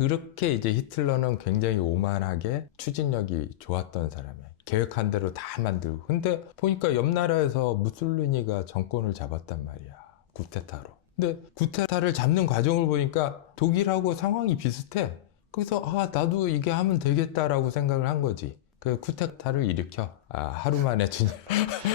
그렇게 이제 히틀러는 굉장히 오만하게 추진력이 좋았던 사람이에요. 계획한 대로 다 만들고. 근데 보니까 옆 나라에서 무솔리니가 정권을 잡았단 말이야. 구테타로. 근데 구테타를 잡는 과정을 보니까 독일하고 상황이 비슷해. 그래서 나도 이게 하면 되겠다라고 생각을 한 거지. 그 쿠데타를 일으켜 하루 만에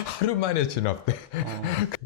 하루 만에 진압돼.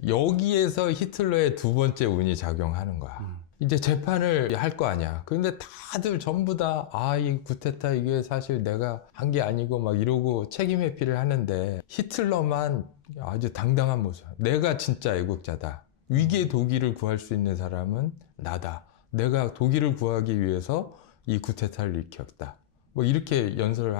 여기에서 히틀러의 두 번째 운이 작용하는 거야. 이제 재판을 할 거 아니야. 근데 다들 전부 다 이 쿠데타 이게 사실 내가 한 게 아니고 막 이러고 책임 회피를 하는데 히틀러만 아주 당당한 모습. 내가 진짜 애국자다. 위기의 독일을 구할 수 있는 사람은 나다. 내가 독일을 구하기 위해서 이 쿠데타를 일으켰다. 뭐 이렇게 연설을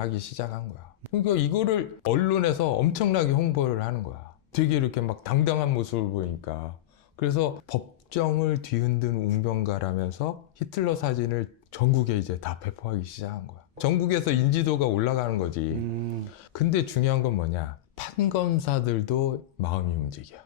하기 시작한 거야. 그러니까 이거를 언론에서 엄청나게 홍보를 하는 거야. 되게 이렇게 막 당당한 모습을 보니까. 그래서 법정을 뒤흔든 웅변가라면서 히틀러 사진을 전국에 이제 다 배포하기 시작한 거야. 전국에서 인지도가 올라가는 거지. 근데 중요한 건 뭐냐? 판검사들도 마음이 움직여.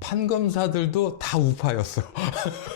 판검사들도 다 우파였어.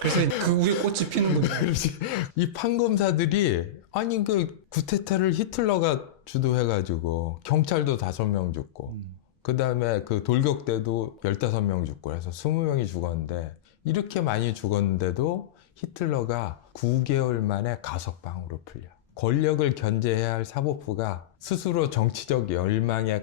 그래서 그 위에 꽃이 피는군요. 그렇지. 이 판검사들이 아니 그 구테타를 히틀러가 주도해가지고 경찰도 5명 죽고 그 다음에 그 돌격 때도 15명 죽고 그래서 20명이 죽었는데 이렇게 많이 죽었는데도 히틀러가 9개월 만에 가석방으로 풀려. 권력을 견제해야 할 사법부가 스스로 정치적 열망에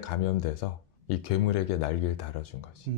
감염돼서 이 괴물에게 날개를 달아준 거지.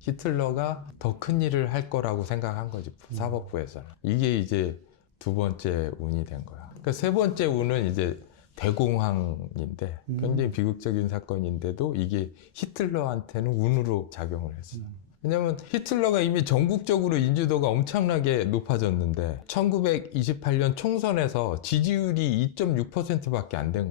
히틀러가 더 큰 일을 할 거라고 생각한 거지, 사법부에서는. 이게 이제 두 번째 운이 된 거야. 그러니까 세 번째 운은 이제 대공황인데 굉장히 비극적인 사건인데도 이게 히틀러한테는 운으로 작용을 했어. 왜냐면 히틀러가 이미 전국적으로 인지도가 엄청나게 높아졌는데 1928년 총선에서 지지율이 2.6%밖에 안 된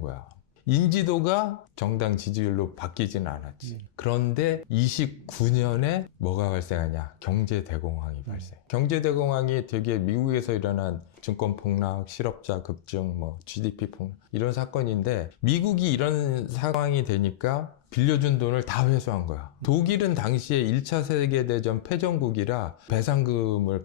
거야. 인지도가 정당 지지율로 바뀌지는 않았지. 그런데 29년에 뭐가 발생하냐? 경제 대공황이 발생. 경제 대공황이 되게 미국에서 일어난 증권 폭락, 실업자 급증, GDP 폭락 이런 사건인데 미국이 이런 상황이 되니까 빌려준 돈을 다 회수한 거야. 독일은 당시에 1차 세계대전 패전국이라 배상금을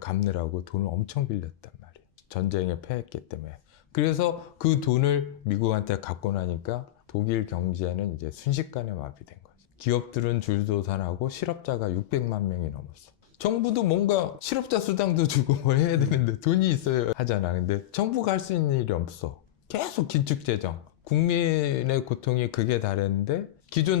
갚느라고 돈을 엄청 빌렸단 말이야. 전쟁에 패했기 때문에. 그래서 그 돈을 미국한테 갖고 나니까 독일 경제는 이제 순식간에 마비된 거지. 기업들은 줄도산하고 실업자가 600만 명이 넘었어. 정부도 뭔가 실업자 수당도 주고 뭐 해야 되는데 돈이 있어야 하잖아. 근데 정부가 할 수 있는 일이 없어. 계속 긴축재정. 국민의 고통이 극에 달했는데 기존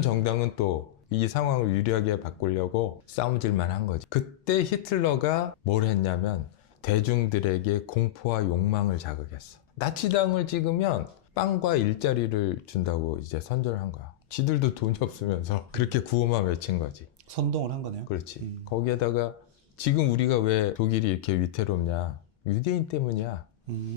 정당은 또 이 상황을 유리하게 바꾸려고 싸움질만 한 거지. 그때 히틀러가 뭘 했냐면 대중들에게 공포와 욕망을 자극했어. 나치당을 찍으면 빵과 일자리를 준다고 이제 선전을 한 거야. 지들도 돈이 없으면서 그렇게 구호만 외친 거지. 선동을 한 거네요. 그렇지. 거기에다가 지금 우리가 왜 독일이 이렇게 위태롭냐? 유대인 때문이야.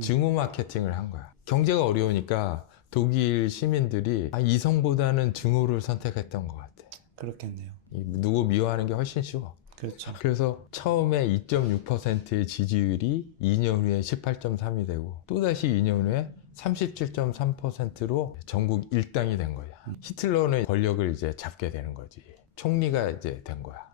증오 마케팅을 한 거야. 경제가 어려우니까 독일 시민들이 이성보다는 증오를 선택했던 것 같아. 그렇겠네요. 누구 미워하는 게 훨씬 쉬워. 그렇죠. 그래서 처음에 2.6%의 지지율이 2년 후에 18.3이 되고 또다시 2년 후에 37.3%로 전국 1당이 된 거야. 히틀러는 권력을 이제 잡게 되는 거지. 총리가 이제 된 거야.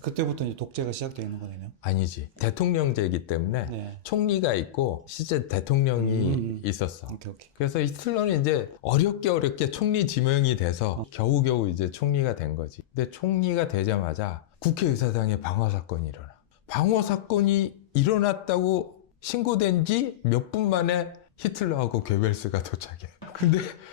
그때부터 이제 독재가 시작되는 거네요. 아니지. 대통령제이기 때문에 네. 총리가 있고 실제 대통령이 있었어. 오케이. 그래서 히틀러는 이제 어렵게 총리 지명이 돼서 겨우겨우 이제 총리가 된 거지. 근데 총리가 되자마자 국회의사당에 방화 사건이 일어나. 방화 사건이 일어났다고 신고된 지 몇 분 만에 히틀러하고 괴벨스가 도착해. 근데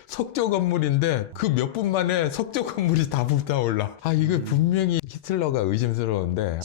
석조 건물인데 그 몇 분 만에 석조 건물이 다 불타올라. 이거 분명히 히틀러가 의심스러운데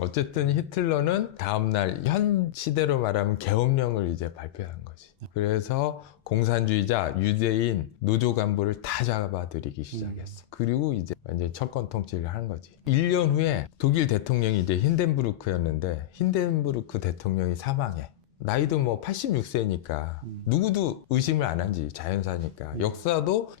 어쨌든 히틀러는 다음날 현 시대로 말하면 계엄령을 이제 발표한 거지. 그래서 공산주의자, 유대인, 노조 간부를 다 잡아들이기 시작했어. 그리고 이제 완전히 철권 통치를 하는 거지. 1년 후에 독일 대통령이 이제 힌덴부르크였는데 힌덴부르크 대통령이 사망해. 나이도 86세니까 누구도 의심을 안 한지. 자연사니까. 역사도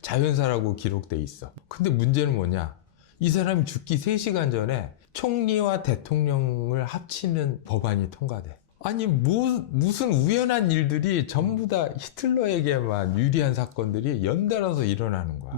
자연사라고 기록돼 있어. 근데 문제는 뭐냐? 이 사람이 죽기 3시간 전에 총리와 대통령을 합치는 법안이 통과돼. 아니 무슨 우연한 일들이 전부 다 히틀러에게만 유리한 사건들이 연달아서 일어나는 거야.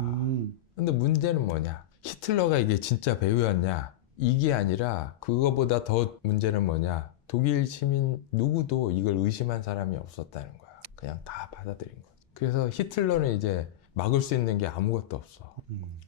근데 문제는 뭐냐? 히틀러가 이게 진짜 배우였냐? 이게 아니라 그거보다 더 문제는 뭐냐? 독일 시민 누구도 이걸 의심한 사람이 없었다는 거야. 그냥 다 받아들인 거야. 그래서 히틀러는 이제 막을 수 있는 게 아무것도 없어.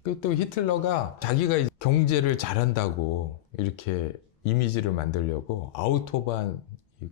그리고 또 히틀러가 자기가 이제 경제를 잘한다고 이렇게 이미지를 만들려고 아우토반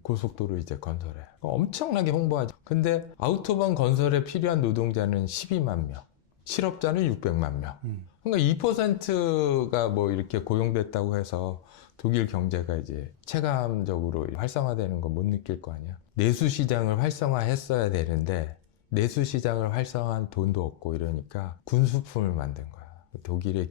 고속도로 이제 건설해. 엄청나게 홍보하죠. 근데 아우토반 건설에 필요한 노동자는 12만 명, 실업자는 600만 명. 그러니까 2%가 뭐 이렇게 고용됐다고 해서 독일 경제가 이제 체감적으로 활성화되는 거 못 느낄 거 아니야. 내수 시장을 활성화했어야 되는데 내수 시장을 활성화한 돈도 없고 이러니까 군수품을 만든 거야. 독일의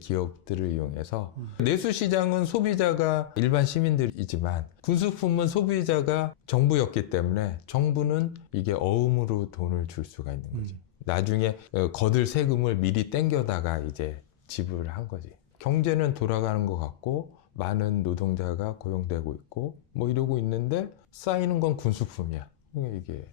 기업들을 이용해서 내수 시장은 소비자가 일반 시민들이지만 군수품은 소비자가 정부였기 때문에 정부는 이게 어음으로 돈을 줄 수가 있는 거지. 나중에 거둘 세금을 미리 땡겨다가 이제 지불을 한 거지. 경제는 돌아가는 것 같고 많은 노동자가 고용되고 있고 뭐 이러고 있는데 쌓이는 건 군수품이야. 이게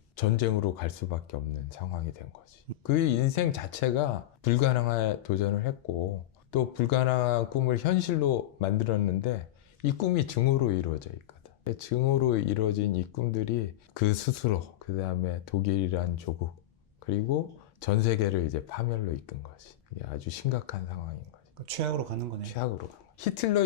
전쟁으로 갈 수밖에 없는 상황이 된 거지. 그 인생 자체가 불가능에 도전을 했고 또 불가능한 꿈을 현실로 만들었는데 이 꿈이 증오로 이루어져 있거든. 증오로 이루어진 이 꿈들이 그 스스로 그 다음에 독일이란 조국 그리고 전 세계를 이제 파멸로 이끈 거지. 이게 아주 심각한 상황인 거지. 최악으로 가는 거네요. 최악으로. 히틀러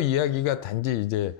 이야기가 단지 이제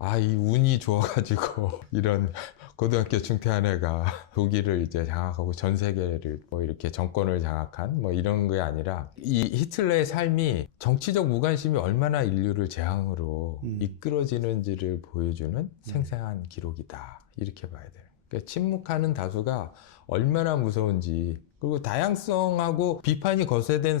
이 운이 좋아가지고 이런 고등학교 중퇴한 애가 독일을 이제 장악하고 전 세계를 뭐 이렇게 정권을 장악한 뭐 이런 게 아니라 이 히틀러의 삶이 정치적 무관심이 얼마나 인류를 재앙으로 이끌어지는지를 보여주는 생생한 기록이다. 이렇게 봐야 돼요. 그러니까 침묵하는 다수가 얼마나 무서운지 그리고 다양성하고 비판이 거세된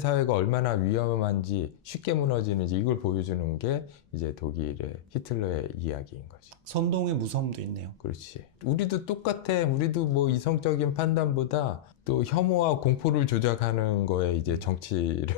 사회가 얼마나 위험한지 쉽게 무너지는지 이걸 보여주는 게 이제 독일의 히틀러의 이야기인 거지. 선동의 무서움도 있네요. 그렇지. 우리도 똑같아. 우리도 뭐 이성적인 판단보다 또 혐오와 공포를 조작하는 거에 이제 정치를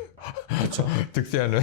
그렇죠. 득세하는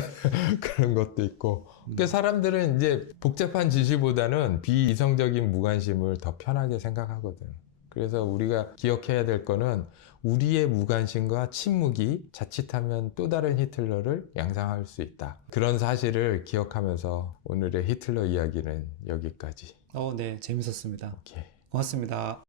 그런 것도 있고. 그러니까 사람들은 이제 복잡한 지시보다는 비이성적인 무관심을 더 편하게 생각하거든. 그래서 우리가 기억해야 될 거는 우리의 무관심과 침묵이 자칫하면 또 다른 히틀러를 양상할 수 있다. 그런 사실을 기억하면서 오늘의 히틀러 이야기는 여기까지. 네, 재밌었습니다. 오케이. 고맙습니다.